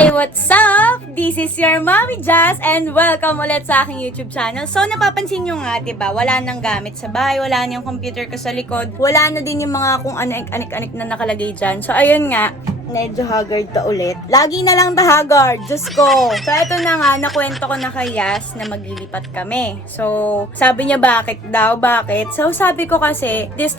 Hey, what's up? This is your Mommy Jazz and welcome ulit sa aking YouTube channel. So, napapansin nyo nga, diba? Wala nang gamit sa bahay, wala na yung computer ko sa likod, wala na din yung mga kung ano anik-anik na nakalagay dyan. So, ayun nga, medyo haggard ta ulit. Lagi na lang ta haggard, Diyos ko. So, ito na nga, nakwento ko na kay Yas na maglilipat kami. So, sabi niya bakit daw, bakit? So, sabi ko kasi, this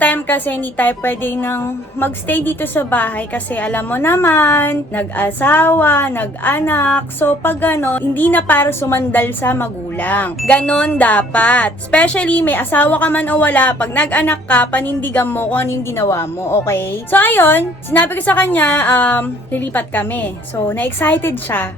time kasi hindi tayo pwede nang magstay dito sa bahay kasi alam mo naman, nag-asawa, nag-anak. So, pag gano'n, hindi na para sumandal sa magulang. Ganon dapat. Especially, may asawa ka man o wala, pag nag-anak ka, panindigan mo kung ano yung ginawa mo, okay? So, ayun, sinabi ko sa kanya, lilipat kami. So, na-excited siya.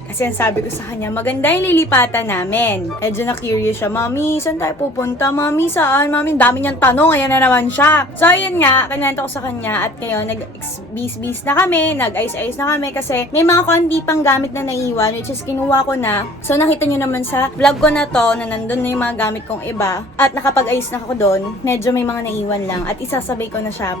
Kasi ang sabi ko sa kanya, maganda yung lilipatan namin. Medyo na-curious siya, Mami, saan tayo pupunta? Mami, saan? Mami, dami niyang tanong. Ayan na naman siya. So, ayun nga, kanento ko sa kanya. At ngayon, nag-bis-bis na kami. Nag-ayos-ayos na kami. Kasi may mga konti pang gamit na naiwan, which is kinuha ko na. So, nakita niyo naman sa vlog ko na to, na nandun na yung mga gamit kong iba. At nakapag-ayos na ako doon. Medyo may mga naiwan lang. At isasabay ko na siya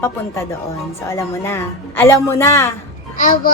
papunta doon. So, alam mo na. Alam mo na. Abo.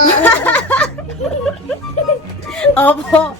Opo.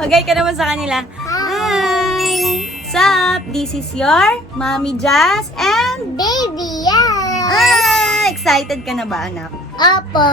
Pagay ka naman sa kanila. Hi! Sup? This is your Mommy Jazz and Baby, yeah. excited ka na ba, anak? Apo.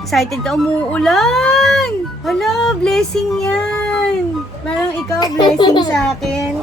Excited ka? Umuulan! Hala, blessing yan! Parang ikaw, blessing sa akin.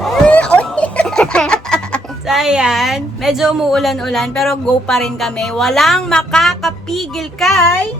So, ayan. Medyo umuulan-ulan, pero go pa rin kami. Walang makakapigil kay...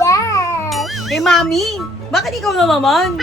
Yes. Kay Mami! Bakit ikaw naman?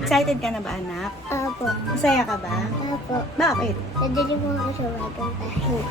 Excited ka na ba, anak? Apo. Masaya ka ba? Apo. Bakit? Nadali mo ako sa wagang kahit.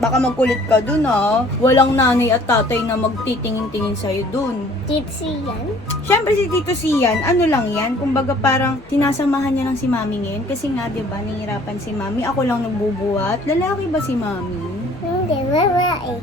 Baka magkulit ka dun, ah. Walang nanay at tatay na magtitingin-tingin sa'yo dun. Tipsy yan? Siyempre si Tito Sian, ano lang yan, kumbaga parang sinasamahan niya lang si Mami ngayon. Kasi nga, di ba, nahihirapan si Mami. Ako lang nagbubuhat. Lalaki ba si Mami? Hindi, babae.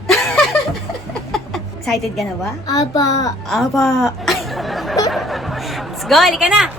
Excited ka na ba? Aba. Aba. Let's go, halika na!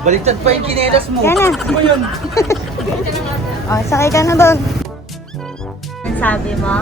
Baliktad pa yung kinelas mo. Yan na. Ano mo yun? Oh, sakay ka na doon. Ang sabi mo?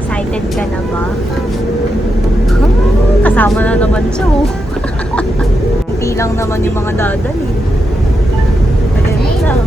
Excited ka na ba? Kasama na naman siya, oh. Hindi lang naman yung mga dadali. Madali lang.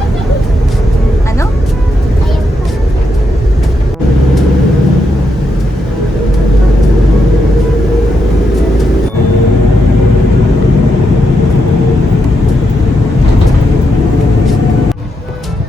Ano?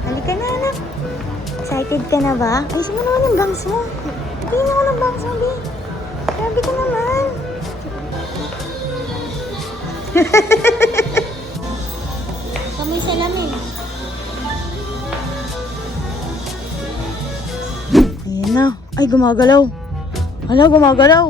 Halika na, anak. Excited ka na ba? Ayusin mo naman yung bangs mo. Tingin ako ng bangs mo, Bi. Grabe ka naman. Kamoy salamin. Ayan na. Ay, gumagalaw. Hala, gumagalaw.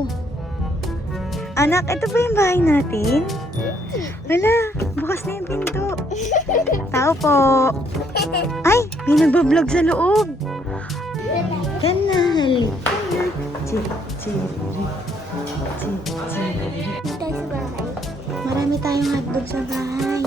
Anak, ito ba yung bahay natin? Hala, bukas na yung pinto. Tao po. Ay, may nagbablog sa loob. Halika na, halika na. Dito tayo sa bahay. Marami tayong hotdog sa bahay.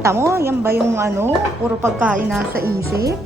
Tamo, yan ba yung ano? Puro pagkain nasa isip?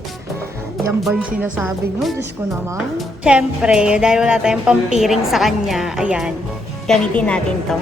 Yan ba yung sinasabi nyo? Diyos ko naman. Siyempre, dahil wala tayong pampiring sa kanya, ayan, gamitin natin to.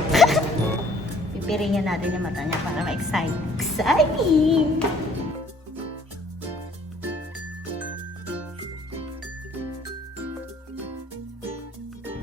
Pipiringin natin yung mata niya para ma-excite. Exciting!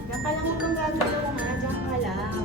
Diyan ka lang kung gagawin mo nga, diyan ka lang.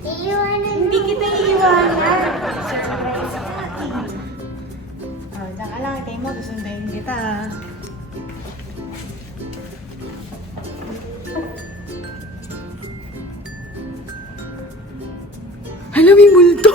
Iiwanan Hindi kita iiwanan. Surprise ako natin. Oh, diyan ka lang. Kayo mo, susundayin kita. Hala, may multo!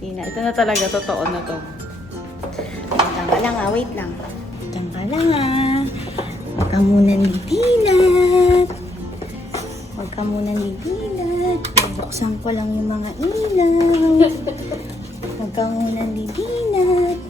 Tina, ito na talaga. Totoo na to. Diyan ka lang ah. Wait lang. Diyan ka lang ah. Huwag ka muna nitilat. Huwag ka muna nitilat. Buksan ko lang yung mga ilaw. Huwag ka muna nitilat.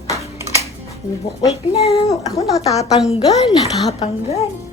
Wait lang. Ako natatanggal.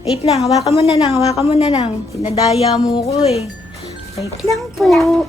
Wait lang. Hawakan mo na lang. Pinadaya mo ko eh. Wait lang po.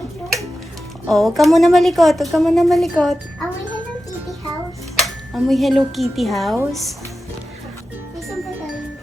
Oh, huwag ka muna malikot. Amoy na ng titi ha. Amoy Hello Kitty house. Isan pa tayo?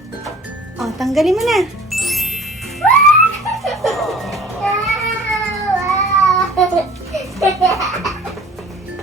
Oh, tanggalin mo na.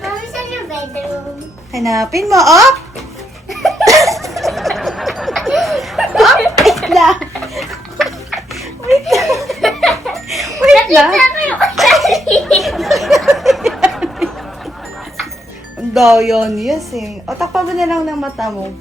Mami, saan yung bedroom? Hanapin mo. Oh! Oh, wait lang. Wait lang. Wait lang. Sabi yung Ang daya niyas eh. O, takpa mo na lang ng mata mo.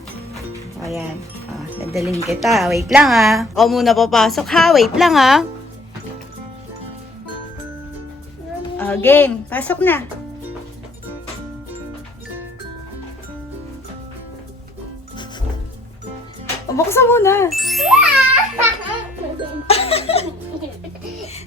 Ayan. Ah, nadaling kita. Wait lang ah. Ako muna papasok ha. Wait lang ah. Game. Pasok na. O, buksan mo na.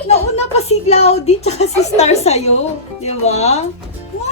Nauna pa si Cloudy tsaka si Star sa'yo. Di ba? Wow!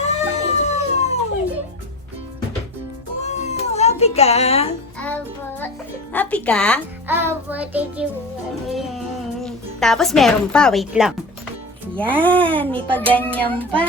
Wow! Happy ka? Abo. Happy ka? Abo, thank you, Mami. Tapos meron pa. Wait lang. Yan. May paganyan pa.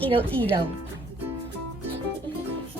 Ilaw-ilaw.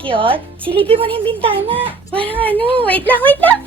Cute. Silipin mo na yung bintana. Parang ano. Wait lang, wait lang.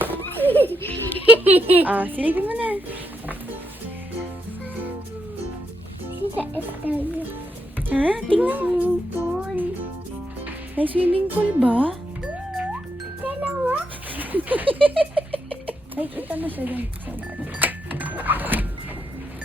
Silipin mo na. Sisa tayo. Ha? Tingnan mo. Pool. May swimming pool ba? Dalawa? Ay, kita mo siya dyan.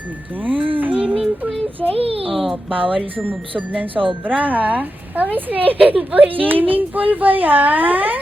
Ayan. Swimming pool siya eh. Oh, bawal sumubsob ng sobra, ha? Mami, swimming pool. Swimming pool ba yan?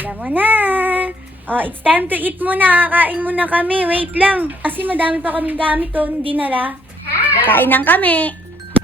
Alam mo na. Oh, it's time to eat muna. Kakain muna kami. Wait lang. Kasi madami pa kaming gamit, oh. Hindi nala. Kain lang kami.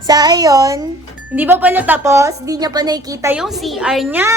Sa ayon, hindi ba pala tapos? Hindi niya pa nakikita yung CR niya.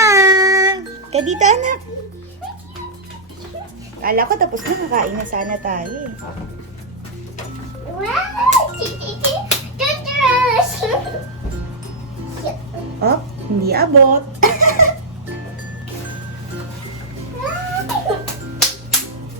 Kaya dito, anak. Kala ko tapos na. Kakain na sana tayo, eh. Wow! Tutros! Oh, hindi abot.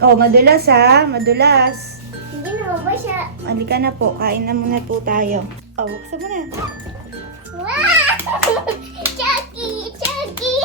Oh, madulas ha. Madulas. Hindi naman ba siya? Halika na po. Kain na muna po tayo. Oh, buksan mo na. Wow! Chucky! Chucky!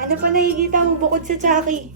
Ano pa nakikita mo bukod sa Chucky?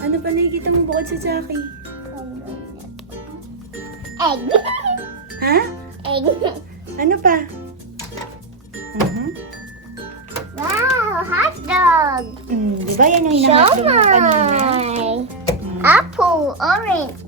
Ano pa nakikita mo bukod sa Chucky? Egg! Ha? Egg! Ano pa? Wow! Hot dog! Di ba yan yung hinahatlog mo kanina? Siomay! Apple! Orange!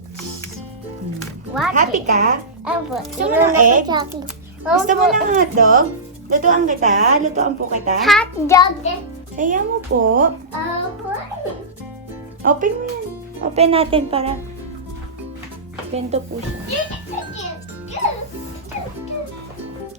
What? Happy ka? Apple. Gusto mo ng egg? Chucky. Gusto mo ng hotdog? Lutuan kita? Lutuan po kita? Hot dog! Saya mo po. Apple. Open mo yan. Open natin para ganito po siya.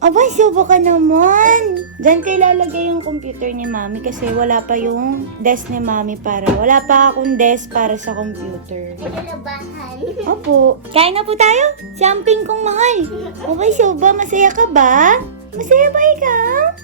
Abay, subo ka naman. Diyan kayo lalagay yung computer ni Mami kasi wala pa yung desk ni Mami para. Wala pa akong desk para sa computer. Naglabahan. Opo. Kain na po tayo. Jumping kong mahal. Okay, Suba, masaya ka ba? Masaya ba ikaw?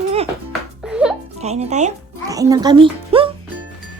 Mm. Kain na tayo? Kain lang kami.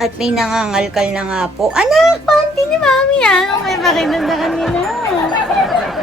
At may nangangalkal na nga po. Anak, panty ni Mami yan. Okay, pakinandaan nila.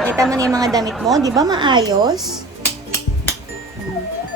Kita mo na yung mga damit mo, di ba maayos?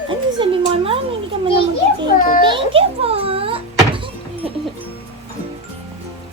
Ano sabi mo, Mami? Hindi ka man naman Thank you po. Thank you po.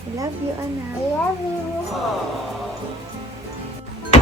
I love you, anak. I love you.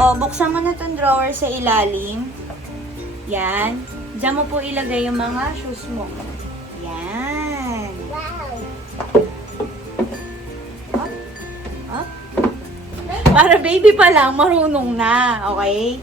O, buksan mo na itong drawer sa ilalim. Yan. Diyan mo po ilagay yung mga shoes mo. Yan. Wow. Up. Para baby pa lang, marunong na. Okay?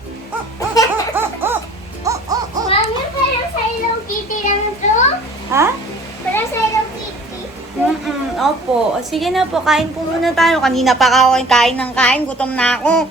Mami, parang sa Hello Kitty lang to. Ha? Parang sa Hello Kitty. Opo. O, sige na po, kain po muna tayo. Kanina pa ako kain ng kain. Gutom na ako.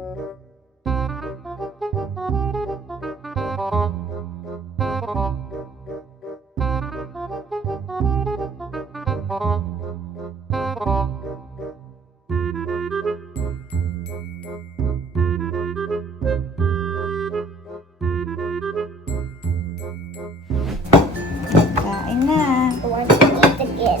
Kain na. I want to eat again.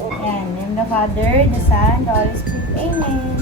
Father, the Son, the Holy Spirit. Amen.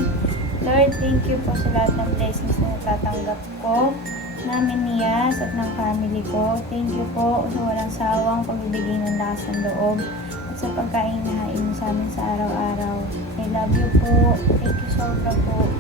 Lord, thank you po sa lahat ng blessings na natatanggap ko namin ni Yas at ng family ko. Thank you po sa walang sawang pagbibigay ng lakas ng loob at sa pagkain na hain mo sa amin sa araw-araw. I love you po. Thank you sobra po.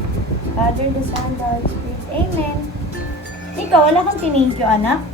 Father, the Son, the Holy Spirit. Amen. Ikaw, wala kang tinink you, anak?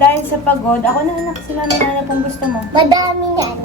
Dahil sa pagod, ako na anak si mami na kung gusto mo. Madami yan.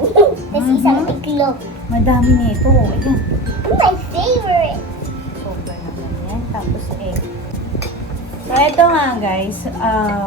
Tapos isang iklog. Madami nito. Ayan. My favorite. Sobra naman yan. Tapos egg. So, ito nga guys.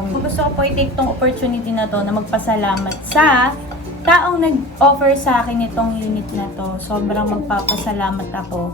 Gusto ko po i-take tong opportunity na to na magpasalamat sa taong nag-offer sa akin itong unit na to. Sobrang magpapasalamat ako.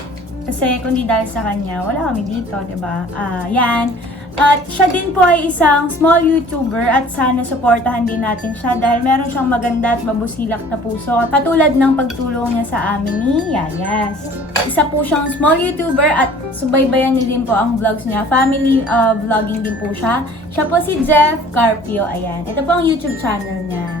Kasi kung di dahil sa kanya, wala kami dito, diba? Yan. At siya din po ay isang small YouTuber at sana supportahan din natin siya dahil meron siyang maganda at mabusilak na puso katulad ng pagtulong niya sa amin ni Yayas. Isa po siyang small YouTuber at subaybayan niyo din po ang vlogs niya. Family vlogging din po siya. Siya po si Jeff Carpio. Ayan. Ito po ang YouTube channel niya.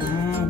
Yan.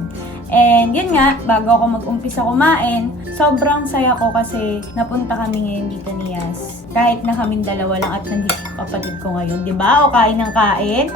And yun nga, bago ako mag-umpisa kumain, sobrang saya ko kasi napunta kami ngayon dito ni Yas. Kahit na kaming dalawa lang at nandito kapatid ko ngayon, di ba? O kain ng kain.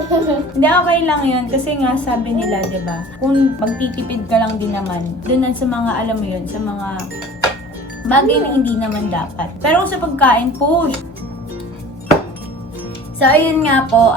Hindi, okay lang yun. Kasi nga, sabi nila, di ba? Kung magtitipid ka lang din naman, dun sa mga, alam mo yun, sa mga bagay na hindi naman dapat. Pero sa pagkain, push! So, ayun nga po,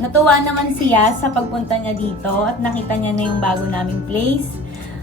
natuwa naman siya sa pagpunta niya dito at nakita niya na yung bago naming place.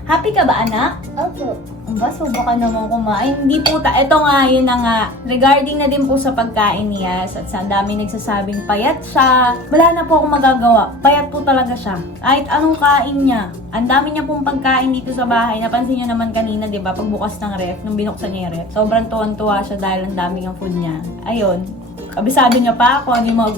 Happy ka ba, anak? Opo. Ba, subukan naman kumain. Hindi po ito nga, yun na nga. Regarding na din po sa pagkain niya, at sa dami nagsasabing payat siya. Wala na po akong magagawa. Payat po talaga siya. Kahit anong kain niya. Ang dami niya pong pagkain dito sa bahay. Napansin niyo naman kanina, di ba? Pagbukas ng ref, nung binuksan niya yung ref, sobrang tuwan-tuwa siya dahil ang dami ng food niya. Ayun. Kabisado niya pa kung ano yung mga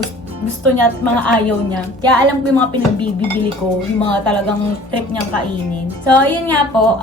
gusto niya at mga ayaw niya. Kaya alam ko yung mga pinagbibili ko, yung mga talagang trip niyang kainin. So, yun nga po,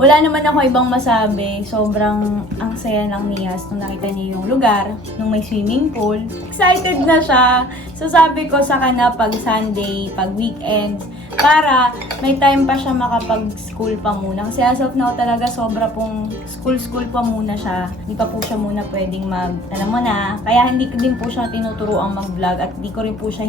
wala naman ako ibang masabi. Sobrang ang saya ng Nias nung nakita niya yung lugar, nung may swimming pool. Excited na siya. So, sabi ko sa kanya pag Sunday, pag weekend, para may time pa siya makapag-school pa muna. Kasi as of now talaga sobra pong school pa muna siya. Hindi pa po siya muna pwedeng alam mo na. Kaya hindi ko din po siya tinuturuang mag-vlog at hindi ko rin po siya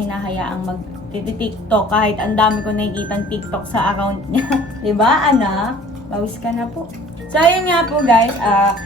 hinahayaang mag-TikTok kahit ang dami ko nakikita TikTok sa account niya. Diba, anak? Pawis ka na po. So, ayun nga po guys,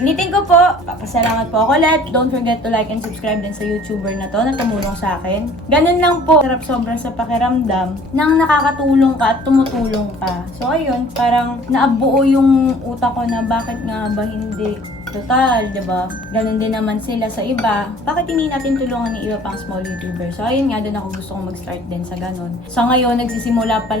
ulitin ko po, papasalamat po ako ulit. Don't forget to like and subscribe din sa YouTuber na to na tumulong sa akin. Ganun lang po, sarap sobra sa pakiramdam nang nakakatulong ka at tumutulong ka. So, ayun, parang naabuo yung utak ko na bakit nga ba hindi. Total, diba? Ganun din naman sila sa iba. Bakit hindi natin tulungan ng iba pang small YouTuber? So, ayun nga, doon ako gusto kong mag-start din sa ganun. So, ngayon, nagsisimula pa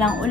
lang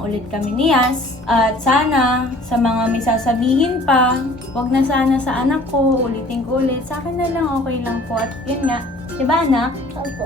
ulit kami ni Yas. At sana, sa mga may sasabihin pa, wag na sana sa anak ko, ulitin ko ulit. Sa akin na lang, okay lang po. At yun nga, diba anak? Opo.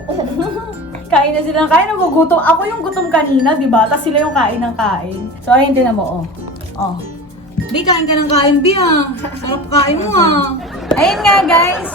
Kain na sila ng kain, nagugutom. Ako yung gutom kanina, diba? Tapos sila yung kain ng kain. So, ayun din na mo, oh. Bi, kain ka ng kain, Bi, ah. Sarap kain mo, ah. Ayun nga, guys.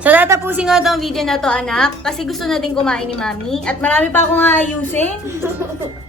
So, tatapusin ko itong video na to, anak. Kasi gusto na din kumain ni Mami. At marami pa akong aayusin.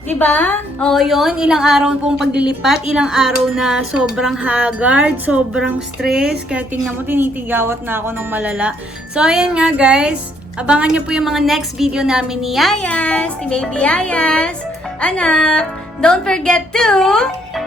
Diba? O, yun. Ilang araw pong paglilipat. Ilang araw na sobrang haggard, sobrang stress. Kaya tingnan mo, tinitigawat na ako ng malala. So, ayun nga, guys. Abangan niyo po yung mga next video namin ni Yayas, ni Baby Yayas. Anak, don't forget to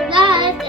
Like